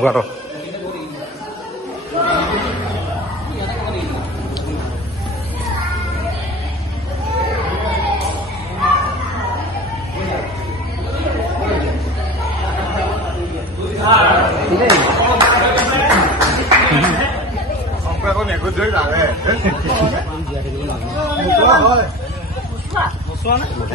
Guardo.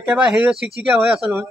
একেবাৰে হেৰি চিকচিকীয়া হৈ আছে নহয়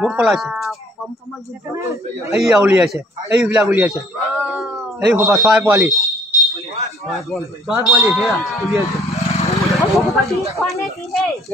বহুত খলাইছে এইয়া উলিয়াইছে এইবিলাক উলিয়াইছে এই হ'বা চৰাই পোৱালি সেয়া উলিয়াইছে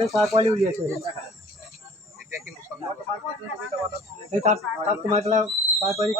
এই চৰাই পোৱালি উলিয়াইছে এই তাত সোমাই পেলাই চৰাই পোৱালি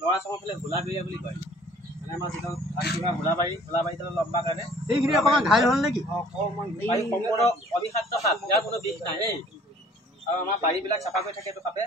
ল'ৰা চমৰ ফালে ভোলাবিৰিয়া বুলি কয় মানে আমাৰ যিটো ভোলাবাৰীডাল লম্বা কাৰণে এইখিনি অকণমান ঘাইল হ'ল নেকি সম্পূৰ্ণ অবিষাক্ত সাপ ইয়াৰ কোনো বিষ নাই দেই আৰু আমাৰ বাৰীবিলাক চাফা কৰি থাকে এইটো সাপে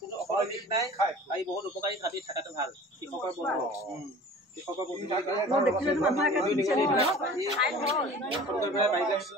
কোনো অকণমান বিষ নাই আৰু বহুত উপকাৰী ভাবি থকাটো ভাল কৃষকৰ বন্ধু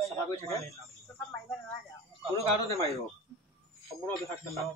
চাফা কৰি থাকে কোনো কাৰণত নেমাৰিব সম্পূৰ্ণ অবিষাক্ত সাপ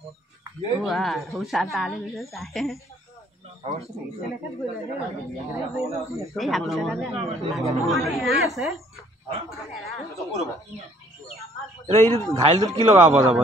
ঘাইলটোত কি লগাব যাব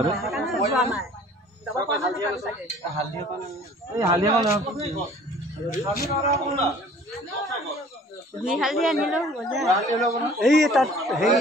এই তাত হেৰি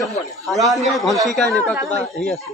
ঘনচিকা এনেকুৱা কিবা হেৰি আছে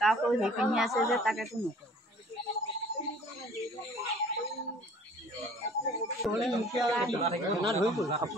কাকো সেই পিন্ধি আছে যে তাকেতো নকৰে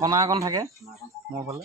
ফনা অকণ থাকে মোৰ ফালে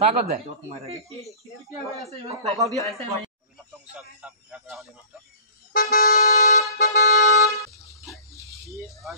চাকত যায়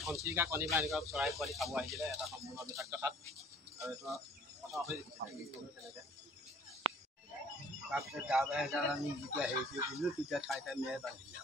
ঘনচিৰিকা কণী বা এনেকুৱা চৰাই পোৱালি খাব আহিছিলে এটা সম্পূৰ্ণ বিষাক্ত সাপ আৰু এইটো তাৰপিছত আমি যেতিয়া হেৰি কৰি দিলোঁ তেতিয়া ঠাই মেৰে বান্ধিলে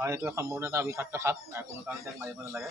আৰু এইটো সম্পূৰ্ণ এটা বিষাক্ত সাপ কোনো কাৰণতে মাৰিব নালাগে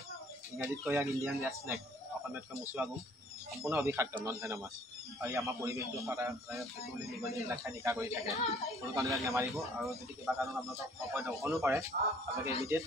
ইংৰাজীত কয় ইয়াক ইণ্ডিয়ান ৰেড স্নেক অসমীয়াত কয় মুচুৱা গুম সম্পূৰ্ণ অবিষাক্ত নন ভেনামাছ আৰু আমাৰ পৰিৱেশটো সদায় ভেকুলী নিগনি এইবিলাক খাই নিকা কৰি থাকে কোনো কাৰণতে নেমাৰিব আৰু যদি কিবা কাৰণত আপোনালোকক অপয় দংশনো কৰে আপোনালোকে ইমিডিয়েট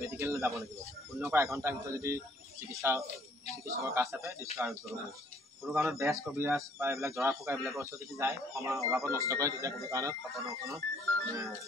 মেডিকেললৈ যাব লাগিব 1 ঘণ্টাৰ ভিতৰত যদি চিকিৎসকৰ কাষ চাপে নিশ্চয় আৰোগ্য হ'ব কোনো কাৰণত বেজ কবিৰাজ বা এইবিলাক জৰা ফুকা এইবিলাকৰ ওচৰত যদি যায় সময় অভাৱত নষ্ট কৰে তেতিয়া কোনো কাৰণত সপনখনত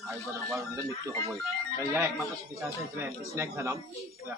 আৰোগ্য নহ'ব আৰু নিজৰ মৃত্যু হ'বই ইয়াৰ একমাত্ৰ চিকিৎসা হৈছে যিটো এণ্টিস্নেক ভেনম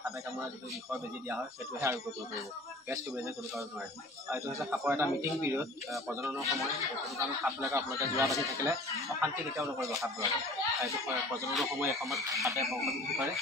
সাপে কামোৰা যিটো বিষৰ বেজি দিয়া হয় সেইটোহে আৰোগ্য কৰিব পাৰিব বেজ কবিৰাজে কোনো কাৰণত নোৱাৰে আৰু এইটো হৈছে সাপৰ এটা মিটিং পিৰিয়ড প্ৰজননৰ সময় কোনো কাৰণত সাপবিলাকক আপোনালোকে যোৰা বান্ধি থাকিলে অশান্তি কেতিয়াও নকৰিব সাপবিলাকক এইটো প্ৰজননৰ সময় এসময়ত সাপে বংশবৃদ্ধি কৰে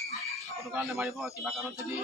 কোনো কাৰণে মাৰিব কিবা কাৰণত যদি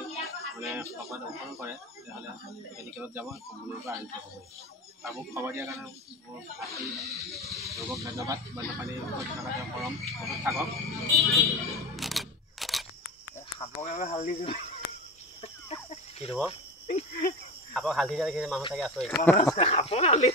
মানে অপয় দংশন কৰে তেতিয়াহ'লে মেডিকেলত যাব সম্পূৰ্ণৰূপে আৰোগ্য হ'ব আৰু মোক খবৰ দিয়াৰ কাৰণে মোৰ আশী ৰোগক ধন্যবাদ বানপানী পৰম বহুত থাকক সাপক হালধি দিব কি দিব সাপক হালধি দিয়া দেখিছে মানুহ চাগে আচৰিত সাপক হালধি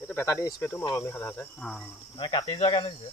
এইটো বেটাডিন স্প্ৰেটো মাৰোঁ আমি সাধাৰণতে কাটি যোৱাৰ কাৰণে দিছে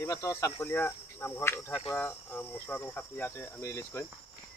এইমাত্ৰ চাপকলীয়া নামঘৰত উদ্ধাৰ কৰা মুচুৱা গুম সাপটো ইয়াতে আমি ৰিলিজ কৰিম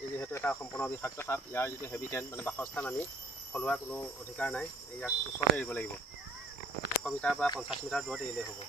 এই যিহেতু এটা সম্পূৰ্ণ বিষাক্ত সাপ ইয়াৰ যিটো হেবিটেট মানে বাসস্থান আমি সলোৱাৰ কোনো অধিকাৰ নাই ইয়াক ওচৰতে এৰিব লাগিব মিটাৰ বা 50 মিটাৰ দূৰত এৰিলে হ'ব